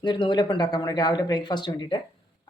ഇന്നൊരു നൂലപ്പം ഉണ്ടാക്കാൻ നമ്മൾ രാവിലെ ബ്രേക്ക്ഫാസ്റ്റ് വേണ്ടിയിട്ട്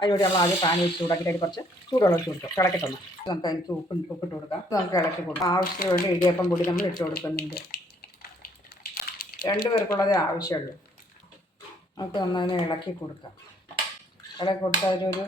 അതിലൂടെ നമ്മൾ ആദ്യം പാൻ വെച്ച് ചൂടാക്കിയിട്ട് അതിൽ കുറച്ച് ചൂടുവെള്ളം ഒഴിച്ച് കൊടുക്കും. തിളക്കട്ടെ. നമുക്ക് അതിലേക്ക് ഉപ്പിട്ട് കൊടുക്കാം. നമുക്ക് ഇളക്കി കൊടുക്കാം. ആവശ്യമുള്ള ഇടിയപ്പം പൊടി നമ്മൾ ഇട്ട് കൊടുക്കുന്നുണ്ട്. 2 പേർക്കുള്ളതേ ആവശ്യമുള്ളൂ. നമുക്ക് നന്നായി ഇളക്കി കൊടുക്കാം. ഇളക്കി കൊടുത്താൽ അതിലൊരു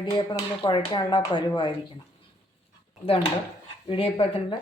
ഇടിയപ്പം നമ്മൾ കുഴയ്ക്കാനുള്ള പരുവായിരിക്കണം. ഇതുണ്ട് ഇടിയപ്പത്തിൻ്റെ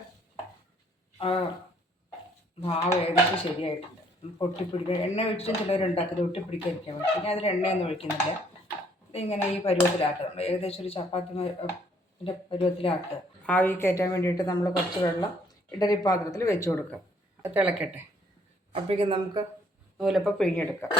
മാവ് ഏകദേശം ശരിയായിട്ടുണ്ട്. പൊട്ടിപ്പിടിക്കുക എണ്ണ ഒഴിച്ചിട്ടും ചിലരുണ്ടാക്കുന്നത് ഒട്ടിപ്പിടിക്കാതിരിക്കാൻ പറ്റും. പിന്നെ അതിൽ എണ്ണയൊന്നും ഒഴിക്കുന്നില്ല. ഇതിങ്ങനെ ഈ പരുവത്തിലാക്കുക. ഏകദേശം ഒരു ചപ്പാത്തിൻ്റെ പരുവത്തിലാക്കുക. ആവി കയറ്റാൻ വേണ്ടിയിട്ട് നമ്മൾ കുറച്ച് വെള്ളം ഇഡലി പാത്രത്തിൽ വെച്ച് കൊടുക്കുക. അത് തിളക്കട്ടെ. അപ്പോഴേക്കും നമുക്ക് നൂലപ്പം പിഴിഞ്ഞെടുക്കാം.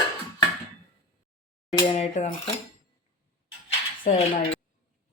പിഴിയാനായിട്ട് നമുക്ക്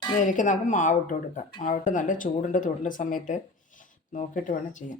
ഇതിലേക്ക് നമുക്ക് മാവിട്ട് കൊടുക്കാം. മാവിട്ട് നല്ല ചൂടുള്ള സമയത്ത് നോക്കിയിട്ട് വേണം ചെയ്യാൻ.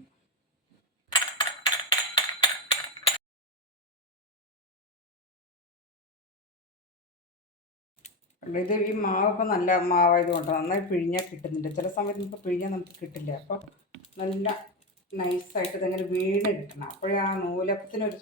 ഇത് ഈ മാവൊക്കെ നല്ല മാവായതുകൊണ്ട് നന്നായി പിഴിഞ്ഞാൽ കിട്ടുന്നുണ്ട്. ചില സമയത്ത് നമുക്ക് പിഴിഞ്ഞാൽ നമുക്ക് കിട്ടില്ല. അപ്പോൾ നല്ല നൈസായിട്ട് ഇതങ്ങനെ വീണ് കിട്ടണം. അപ്പോഴേ ആ നൂലപ്പത്തിനൊരു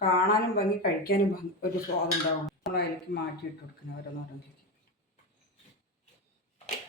കാണാനും ഭംഗി, കഴിക്കാനും ഭംഗി, ഒരു സ്വാദുണ്ടാവും. നമ്മൾ അതിലേക്ക് മാറ്റിയിട്ട് കൊടുക്കണം ഓരോന്നോരോന്നിലേക്ക്.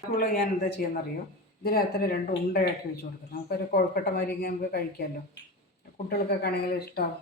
അപ്പോൾ ഞാൻ എന്താ ചെയ്യുന്നറിയോ, ഇതിനകത്തിന് 2 ഉണ്ടയാക്കി വെച്ച് കൊടുക്കണം. നമുക്കൊരു കൊഴുക്കട്ട മാതിരി നമുക്ക് കഴിക്കാമല്ലോ. കുട്ടികൾക്കൊക്കെ ആണെങ്കിലും ഇഷ്ടമാവും.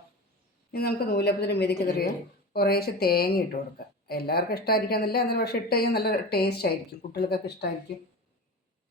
ഇനി നമുക്ക് നൂലപ്പത്തിന് മെതിക്ക് തറിയോ കുറേശ്ശെ തേങ്ങ ഇട്ട് കൊടുക്കുക. എല്ലാവർക്കും ഇഷ്ടമായിരിക്കാമെന്നില്ല, എന്നാൽ പക്ഷേ ഇട്ട് കഴിഞ്ഞാൽ നല്ല ടേസ്റ്റ് ആയിരിക്കും. കുട്ടികൾക്കൊക്കെ ഇഷ്ടമായിരിക്കും.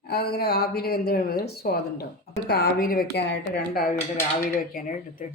അതിങ്ങനെ ആവിയിൽ വെന്ത് കഴിയുമ്പോൾ സ്വാദുണ്ടാവും. നമുക്ക് ആവിയിൽ വെക്കാനായിട്ട് 2 ആവിയിൽ വെക്കാനായിട്ട് എടുത്ത്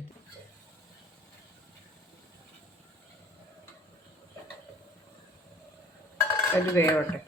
അത് വേവട്ടെ.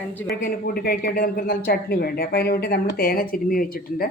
5 മിനിറ്റ് കൂട്ടി കഴിക്കാൻ വേണ്ടി നമുക്ക് നല്ല ചട്നി വേണ്ടേ. അപ്പോൾ അതിന് വേണ്ടി നമ്മൾ തേങ്ങ ചിരുമി വെച്ചിട്ടുണ്ട്.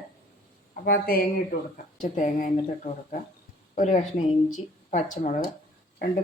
അപ്പോൾ ആ തേങ്ങ ഇട്ട് കൊടുക്കാം. തേങ്ങ അതിനകത്ത് ഇട്ട് കൊടുക്കുക. ഒരു കഷ്ണം ഇഞ്ചി, പച്ചമുളക്, 2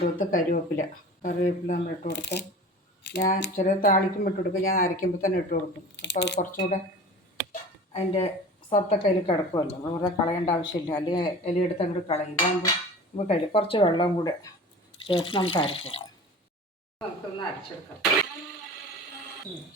കൊത്ത് കറിവേപ്പില നമ്മൾ ഇട്ട് കൊടുക്കുക. ഞാൻ ചില താളിക്കുമ്പോൾ ഇട്ട് കൊടുക്കുക. ഞാൻ അരയ്ക്കുമ്പോൾ തന്നെ ഇട്ട് കൊടുക്കും. അപ്പോൾ അത് കുറച്ചുകൂടെ അതിൻ്റെ സത്തൊക്കെ അതിൽ കിടക്കുമല്ലോ. നമ്മൾ വെറുതെ കളയേണ്ട ആവശ്യമില്ല. അല്ലെങ്കിൽ ഇലയെടുത്ത് അങ്ങോട്ട് കളയും. ഇതാകുമ്പോൾ നമുക്ക് കഴിയും. കുറച്ച് വെള്ളം കൂടെ ചേർത്ത് നമുക്ക് അരയ്ക്കാം. നമുക്കൊന്ന് അരച്ചെടുക്കാം.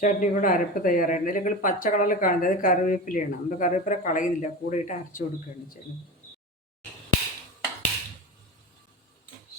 ചട്നി കൂടെ അരപ്പ് തയ്യാറായിട്ടുണ്ട്. അല്ലെങ്കിൽ പച്ച കളറിൽ കാണുന്നത് കറിവേപ്പിലയാണ്. നമ്മൾ കറിവേപ്പില കളയുന്നില്ല, കൂടെ ഇട്ട് അരച്ചു കൊടുക്കുകയാണ് ചെയ്യുന്നത്.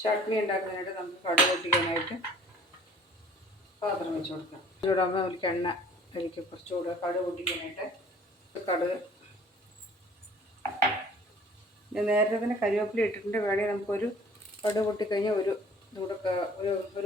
ചട്നി ഉണ്ടാക്കാനായിട്ട് നമുക്ക് കടുക് പൊട്ടിക്കാനായിട്ട് പാത്രം വെച്ച് കൊടുക്കാം. ചൂടാകുമ്പോൾ അതിലേക്ക് എണ്ണ അതിലേക്ക് കുറച്ചുകൂടെ കടുക് പൊട്ടിക്കാനായിട്ട് കടുക് ഞാൻ നേരത്തെ തന്നെ കരിവേപ്പില ഇട്ടിട്ടുണ്ട്. വേണമെങ്കിൽ നമുക്കൊരു കടുക് പൊട്ടിക്കഴിഞ്ഞാൽ ഒരു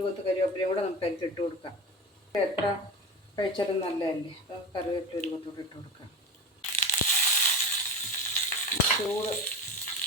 കൊത്ത് കരിവേപ്പിലയും കൂടെ നമുക്ക് അതിലേക്ക് ഇട്ട് കൊടുക്കാം. എത്ര കഴിച്ചാലും നല്ലതല്ലേ. അപ്പോൾ കറിവേപ്പില ഒരു കൊത്തുകൂടെ ഇട്ട് കൊടുക്കാം. ചൂട്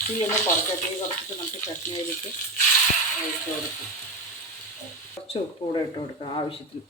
തീ ഒന്ന് കുറയ്ക്കാം. തീ കുറച്ചിട്ട് നമുക്ക് ചട്നിയിലേക്ക് ഇട്ട് കൊടുക്കാം. കുറച്ച് ഉപ്പ് കൂടെ ഇട്ട് കൊടുക്കാം ആവശ്യത്തിന്.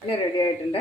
അങ്ങനെ റെഡി ആയിട്ടുണ്ട്.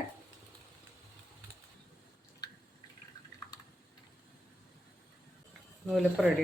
നൂലപ്പം റെഡി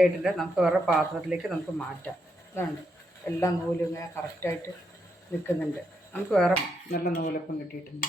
ആയിട്ടുണ്ട്. നമുക്ക് വേറെ പാത്രത്തിലേക്ക് നമുക്ക് മാറ്റാം. ഇതാണ് എല്ലാ നൂലും ഇങ്ങനെ കറക്റ്റായിട്ട് നിൽക്കുന്നുണ്ട്. നമുക്ക് വേറെ നല്ല നൂലപ്പം കിട്ടിയിട്ടുണ്ട്.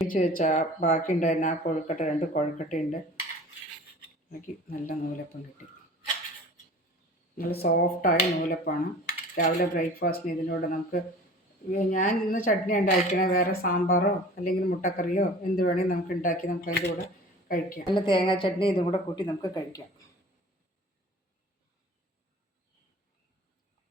ഒഴിച്ച് വെച്ചാൽ ബാക്കി ഉണ്ടായിരുന്ന ആ കൊഴുക്കട്ട 2 കൊഴുക്കട്ടയുണ്ട്. ബാക്കി നല്ല നൂലപ്പം കിട്ടി. നല്ല സോഫ്റ്റായ നൂലപ്പാണ്. രാവിലെ ബ്രേക്ക്ഫാസ്റ്റിന് ഇതിനോട് നമുക്ക് ഞാൻ ഇന്ന് ചട്നി ഉണ്ടാക്കണേ. വേറെ സാമ്പാറോ അല്ലെങ്കിൽ മുട്ടക്കറിയോ എന്ത് വേണമെങ്കിൽ നമുക്ക് ഉണ്ടാക്കി നമുക്ക് അതിൻ്റെ കൂടെ കഴിക്കാം. നല്ല തേങ്ങാ ചട്നി ഇതും കൂടെ കൂട്ടി നമുക്ക് കഴിക്കാം.